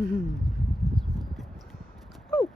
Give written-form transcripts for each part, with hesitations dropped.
Oh. Oh.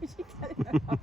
She turned it off.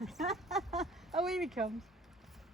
That's funny. Oh, here he comes.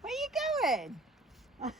Where are you going? Oh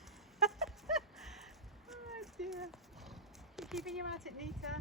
dear. You're keeping him at it, Nita.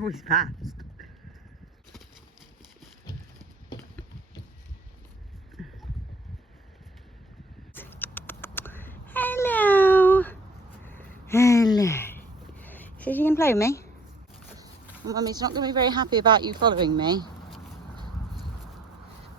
Oh, he's fast. Hello. Hello. So you can play with me? Mummy's not going to be very happy about you following me.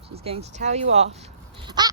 She's going to tell you off. Ah!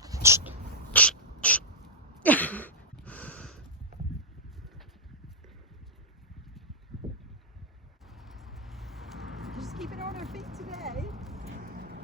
Just keeping her on her feet today.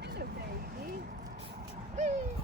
Hello, baby. Whee!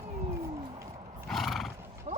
Oh.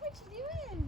What you doing?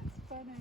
That's funny.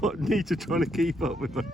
What, Nita trying to keep up with her?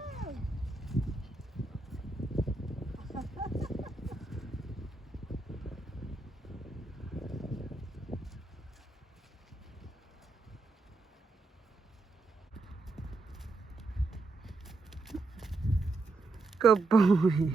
Good boy.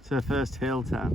It's her first hill town.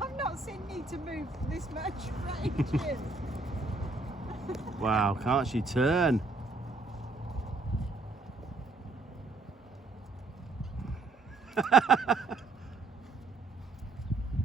I've not seen Nita move this much for ages. Wow, can't she turn?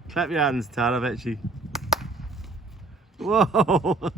Clap your hands, Tal, I bet she... Whoa!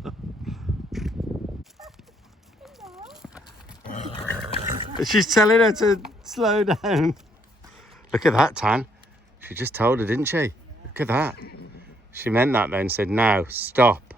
She's telling her to slow down. Look at that, Tan. She just told her, didn't she? Look at that. She meant that then, said, now, stop.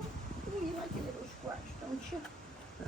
Oh, you like a little scratch, don't you?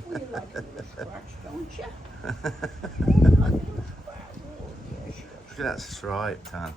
Oh, you like a little scratch, don't you? Oh, you like a little scratch. Oh, yeah, she does. Look at that stripe, Tan.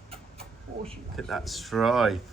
Oh, she Look at that stripe.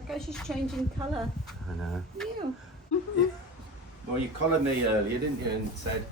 Look how she's changing colour. I know. You. Well, you collared me earlier, didn't you, and said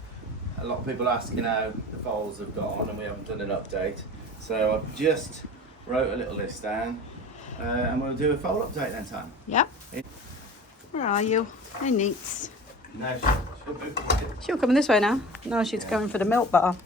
a lot of people asking how the foals have gone and we haven't done an update. So I've just wrote a little list down and we'll do a foal update then, Tan. Yep. Where are you? Hey, Neats. No, She'll come this way now. No, she's going for the milk bar.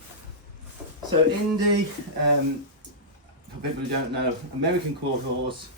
So Indy, for people who don't know, American Quarter Horse.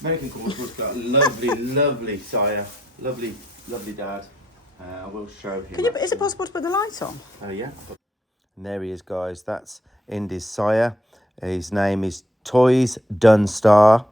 American Quarter Horse got a lovely, lovely sire, lovely dad. I will show him. Is it possible to put the light on? Oh yeah. And there he is, guys. That's Indy's sire. His name is Toys Dunstar.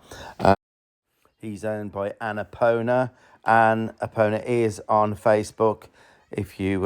He's owned by Annapona. Annapona is on Facebook. If you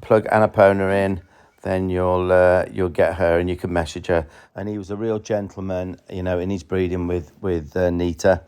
plug Annapona in, then you'll get her and you can message her. And he was a real gentleman, you know, in his breeding with Nita.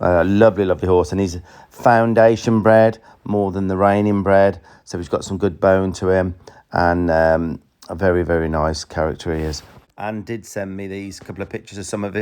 Lovely horse, and he's foundation bred more than the reining bred, so he's got some good bone to him, and a very nice character he is. And did send me these couple of pictures of some of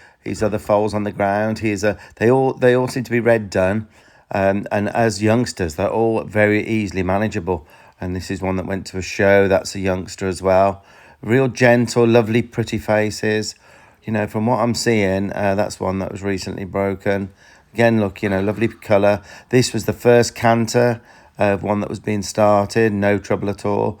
his other foals on the ground. They all seem to be red done, and as youngsters they're all very easily manageable. And this is one that went to a show. That's a youngster as well. Real gentle, lovely, pretty faces. You know, from what I'm seeing, that's one that was recently broken. Again, look, you know, lovely colour. This was the first canter of one that was being started. No trouble at all.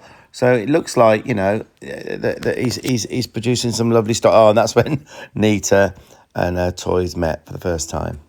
So it looks like, you know, that he's producing some lovely stock. Oh, and that's when Nita and Toys met for the first time.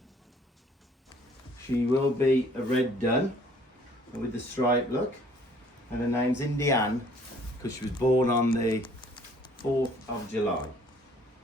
She will be a red dun with the stripe look. And her name's Indianne because she was born on the 4th of July.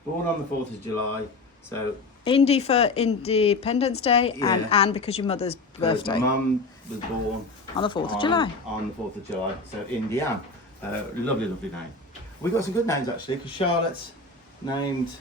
Born on the 4th of July, so... Indy for Independence Day, Yeah. and Anne because your mother's birthday. My mum was born... On the 4th of July. On the 4th of July, so Indianne. Lovely name. We got some good names actually, because Charlotte's named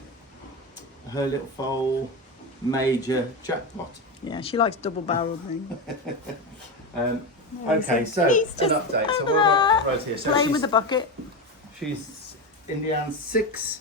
her little foal major jackpot. Yeah, she likes double barrel things. Okay, so an He's just update. So over what about there, right here? So playing with the bucket. she's Indiana's six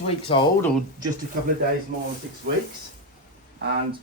weeks old, or just a couple of days more than 6 weeks, and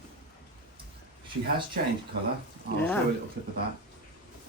she has changed colour. I'll Yeah. show you a little clip of that.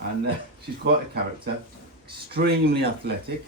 And she's quite a character, extremely athletic,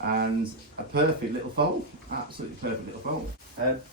and a perfect little foal. Absolutely perfect little foal.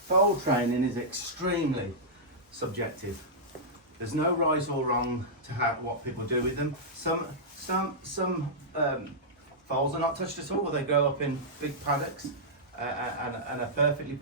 Foal training is extremely subjective. There's no right or wrong to what people do with them. Some foals are not touched at all. They grow up in big paddocks and are perfectly,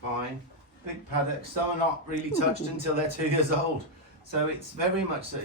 fine. Big paddocks. Some are not really touched until they're 2 years old. So it's very much so,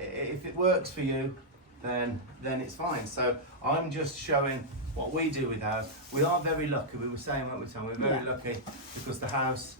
if it works for you, then it's fine. So I'm just showing what we do with ours. We are very lucky. We were saying, weren't we, Tom? We're very lucky because the house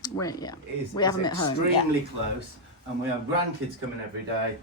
is extremely close, and we have grandkids coming every day.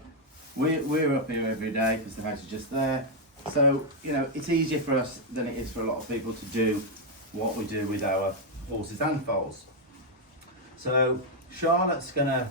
We're up here every day because the house is just there. So it's easier for us than it is for a lot of people to do what we do with our horses and foals. So Charlotte's gonna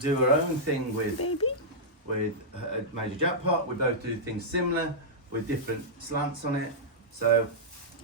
do her own thing with a major jackpot. We both do things similar with different slants on it. So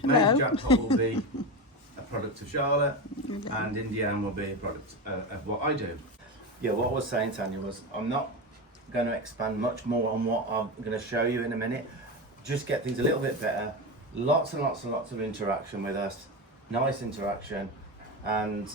major jackpot will be a product of Charlotte, and Indiana will be a product of what I do. Yeah, what I was saying, Tanya, was I'm not going to expand much more on what I'm going to show you in a minute. Just get things a little bit better. Lots and lots and lots of interaction with us. Nice interaction, and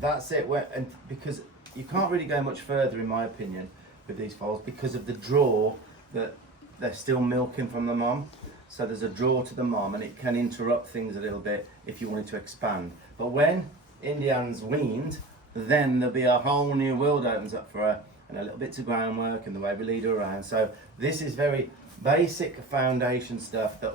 that's it. And because you can't really go much further, in my opinion, with these foals because of the draw that they're still milking from the mom. So there's a draw to the mom, and it can interrupt things a little bit if you wanted to expand. But when Indiana's weaned, then there'll be a whole new world opens up for her, and a little bit of groundwork and the way we lead her around. So this is very basic foundation stuff that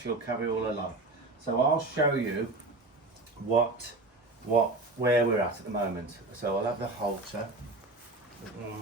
she'll carry all along. So I'll show you where we're at the moment. So I'll have the halter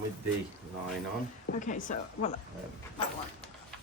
with the line on. Okay, so that one.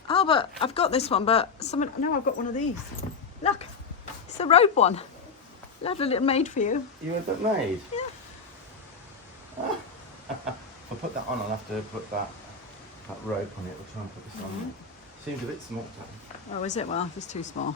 Oh, but I've got this one, but I've got one of these. Look, it's the rope one. I had a little made for you. You had that made? Yeah. If I put that on, I'll have to put that rope on it. We'll try and put this on. Seems a bit small. Oh, is it? Well, it's too small.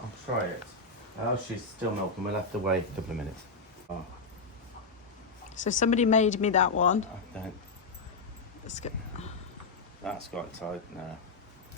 I'll try it. Oh, she's still milking. We'll have to wait a couple of minutes. Oh. So somebody made me that one. I don't. Let's go. That's quite tight. No.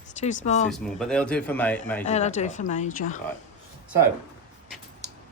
It's too small. It's too small, but they'll do for major. They'll do for major. Right. So,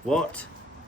what?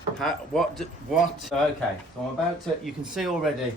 Okay. So I'm about to. You can see already.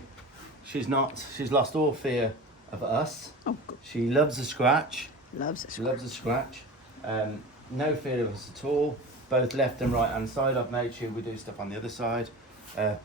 She's lost all fear of us. Oh, good. She loves a scratch. Loves it. She loves a scratch. No fear of us at all. Both left and right hand side. I've made sure we do stuff on the other side.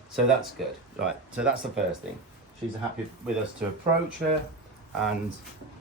So that's good. Right. So that's the first thing. She's happy with us to approach her and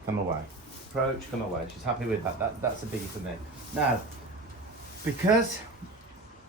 come away. Approach, come away. She's happy with that. That's a biggie for me. Now, because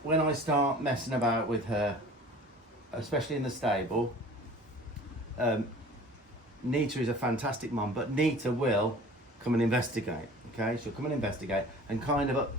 when I start messing about with her, especially in the stable, Nita is a fantastic mom, but Nita will come and investigate. Okay, she'll come and investigate and kind of.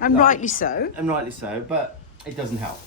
And rightly so. And rightly so, but it doesn't help.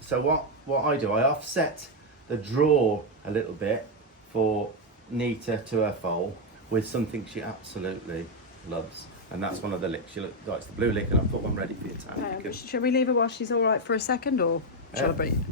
So what I do, I offset the draw a little bit for Nita to her foal with something she absolutely loves, and that's one of the licks. She likes the blue lick, and I've put one ready for you, Tam. Shall we leave her while she's all right for a second, or shall I bring?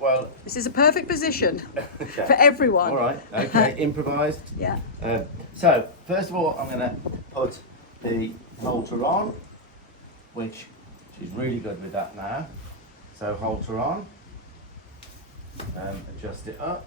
Well, this is a perfect position okay. for everyone. All right, okay, improvised. Yeah. So first of all, I'm going to put the halter on, which she's really good with that now. So halter on, adjust it up.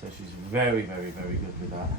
So she's very, very, very good with that.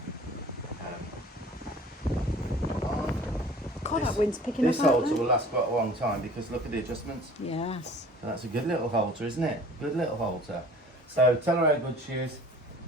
God, that wind's picking up. This halter will last quite a long time because look at the adjustments. Yes. So that's a good little halter, isn't it? Good little halter. So tell her how good she is.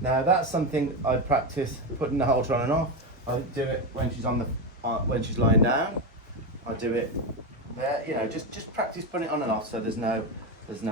Now that's something I practice putting the halter on and off. I do it when she's on the when she's lying down. I do it there, just practice putting it on and off. So there's no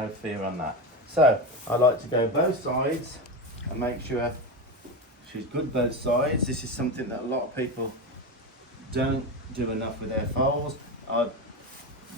fear on that. So I like to go both sides and make sure she's good both sides. This is something that a lot of people don't do enough with their foals.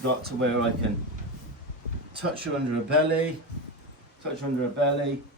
got to where I can touch her under her belly,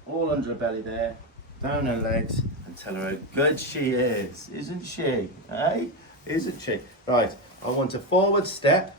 all under her belly there, down her legs, and tell her how good she is, isn't she? Eh? Isn't she? Right, I want a forward step.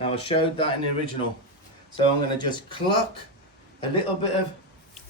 Now I showed that in the original. So I'm going to just cluck a little bit of,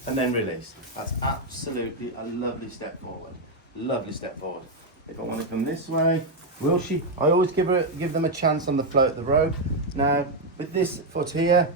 and then release. That's absolutely a lovely step forward. Lovely step forward. If I want to come this way, will she? I always give them a chance on the float of the rope. Now with this foot here,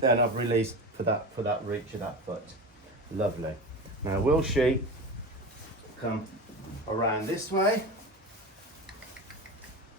then I've released for that reach of that foot. Lovely. Now will she come around this way?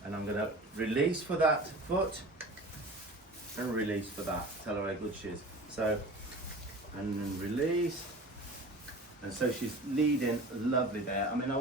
And I'm going to release for that foot and release for that. Tell her how good she is. So, and then release. And so she's leading lovely there. I mean,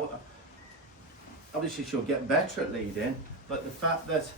obviously she'll get better at leading, but the fact that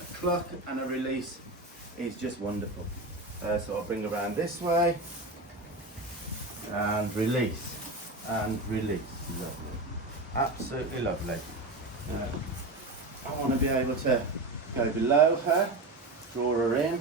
a cluck and a release is just wonderful. So I'll bring her around this way and release and release. Lovely. Absolutely lovely. I want to be able to go below her, draw her in,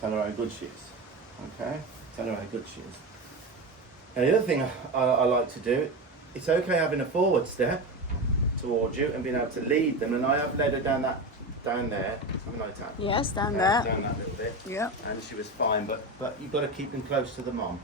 tell her how good she is. Okay? Tell her how good she is. And the other thing I like to do, it's okay having a forward step towards you and being able to lead them. And I have led her down there, something like that. Yes, down there. Down that little bit. Yeah. And she was fine, but you've got to keep them close to the mom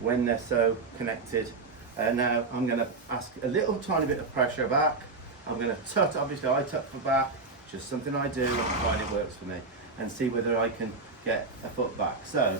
when they're so connected. Now I'm going to ask a little tiny bit of pressure back. I'm going to tut, obviously I tut for back, just something I do and I find it works for me, and see whether I can get a foot back. So,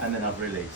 and then I've released.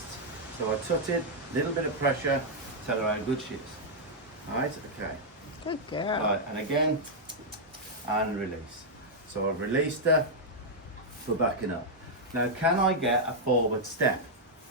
So I tutted, little bit of pressure, tell her how good she is. Alright, okay. Good girl. Right, and again, and release. So I've released her for backing up. Now can I get a forward step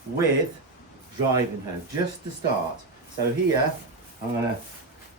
with driving her, just to start? So here, I'm going to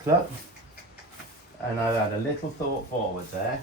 cluck, and I've had a little thought forward there.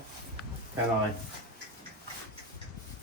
Can I?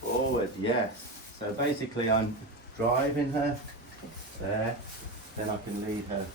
Forward, yes. So basically I'm driving her there, then I can lead her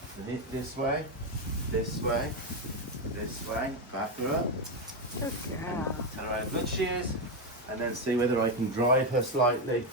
this way, this way, this way, back her up. Good girl. Tell her how good she is, and then see whether I can drive her slightly,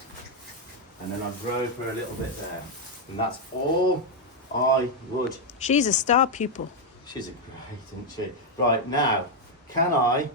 and then I drove her a little bit there. And that's all I would. She's a star pupil. She's a great, isn't she? Right, now, can I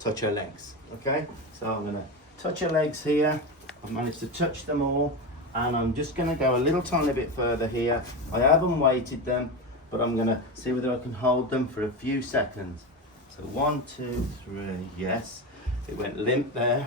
touch her legs? Okay, so I'm going to touch her legs here. I've managed to touch them all, and I'm just going to go a little tiny bit further here. I haven't weighted them, but I'm going to see whether I can hold them for a few seconds. So 1, 2, 3, yes. It went limp there.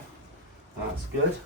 That's good.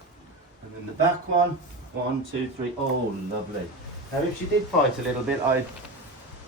And then the back one, 1, 2, 3. Oh, lovely. Now, if she did fight a little bit, I'd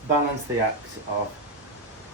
balance the act of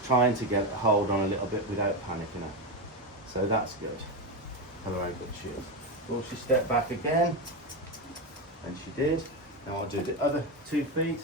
trying to get a hold on a little bit without panicking her. So that's good. How very good she is. Will she step back again? And she did. Now I'll do the other 2 feet.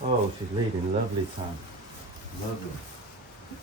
Oh, she's leading lovely, Tan. Lovely.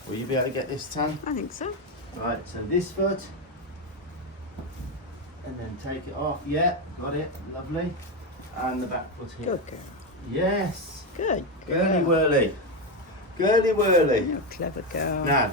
Will you be able to get this, Tan? I think so. Right, so this foot. And then take it off. Yeah, got it. Lovely. And the back foot here. Good girl. Yes. Good girl. Girly whirly. Girly whirly. You're a clever girl. Now,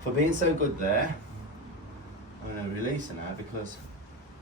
for being so good there, I'm going to release her now because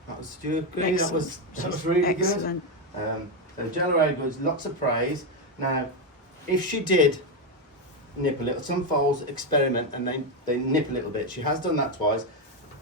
that was good. That was really excellent. good. So Jello goods, lots of praise. Now, if she did nip a little, some foals experiment and they nip a little bit. She has done that twice.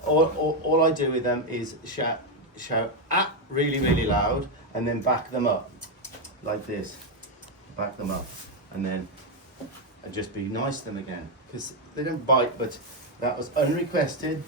All I do with them is shout at really, really loud and then back them up like this. Back them up and then just be nice to them again because they don't bite, but that was unrequested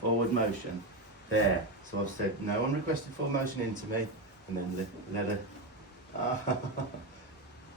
forward motion there. So I've said no unrequested forward motion into me and then let her.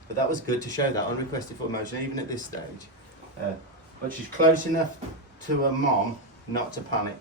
But that was good to show that unrequested forward motion even at this stage. But she's close enough to her mom not to panic.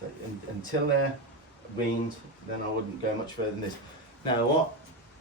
So until they're weaned, then I wouldn't go much further than this. Now what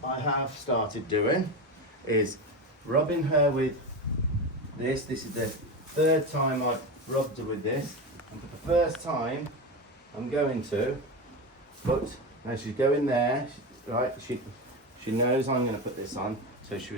I have started doing is rubbing her with this. This is the 3rd time I've rubbed her with this. And for the first time, I'm going to put, now she's going there, right? She knows I'm going to put this on, so she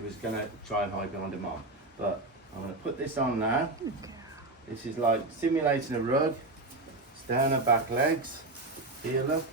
was going to try and hide behind her mom. But I'm going to put this on now. This is like simulating a rug. It's down her back legs. Here, look.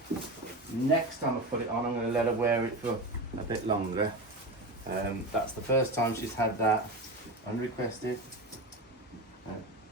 Next time I put it on, I'm going to let her wear it for a bit longer. That's the first time she's had that unrequested.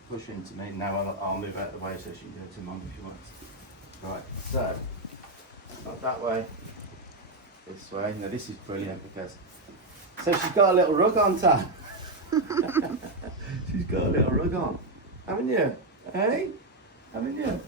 Push into me. Now I'll move out of the way so she can go to mum if she wants. Right, so, not that way. This way. Now this is brilliant because... So she's got a little rug on, Tam. She's got a little rug on. Haven't you? Hey? Haven't you?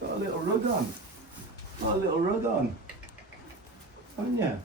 Got a little rug on. Got a little rug on. Haven't you?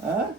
Huh?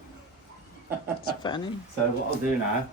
It's funny. So what I'll do now,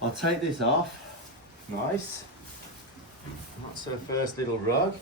I'll take this off. Nice. That's her first little rug.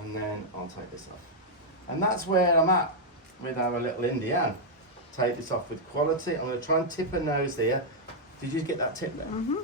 And then I'll take this off. And that's where I'm at with our little Indian. Take this off with quality. I'm going to try and tip her nose there. Did you get that tip there? Mm-hmm.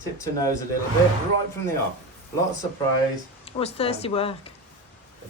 Tipped her nose a little bit, right from the off. Lots of praise. Oh, it's thirsty work.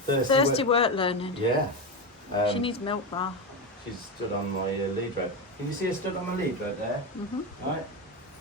Thirsty work learning. Yeah. She needs milk bar. She's stood on my lead rope. Can you see her stood on my lead rope there? Mm-hmm. Right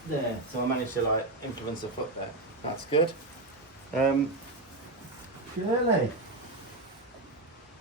there. So I managed to like influence her foot there. That's good. Purely.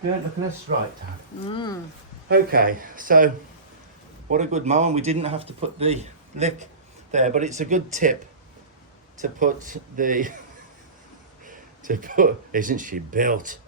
Good. Look at her striped tag. Mm. Okay. So what a good moment. We didn't have to put the lick there, but it's a good tip to put the isn't she built?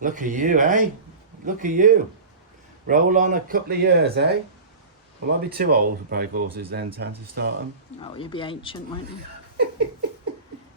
Look at you, eh? Look at you. Roll on a couple of years, eh? Will I be too old to break horses then, Tan, to start them? Oh, you'll be ancient, won't you?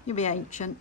You'll be ancient.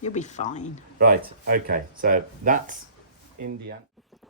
You'll be fine. Right, okay, so that's Indian.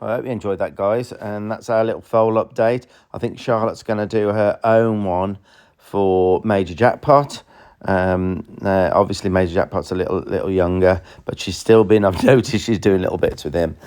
I hope you enjoyed that, guys, and that's our little foal update. I think Charlotte's going to do her own one for Major Jackpot. Obviously Major Jackpot's a little younger, but she's still been, I've noticed she's doing little bits with him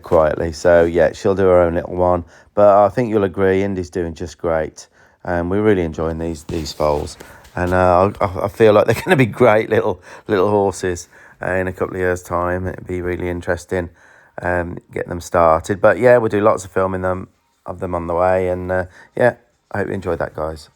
quietly. So yeah, she'll do her own little one. But I think you'll agree, Indy's doing just great. We're really enjoying these foals. And I feel like they're going to be great little horses in a couple of years' time. It'd be really interesting getting them started. But yeah, we'll do lots of filming of them on the way. And yeah, I hope you enjoyed that, guys.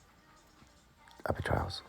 Happy trails.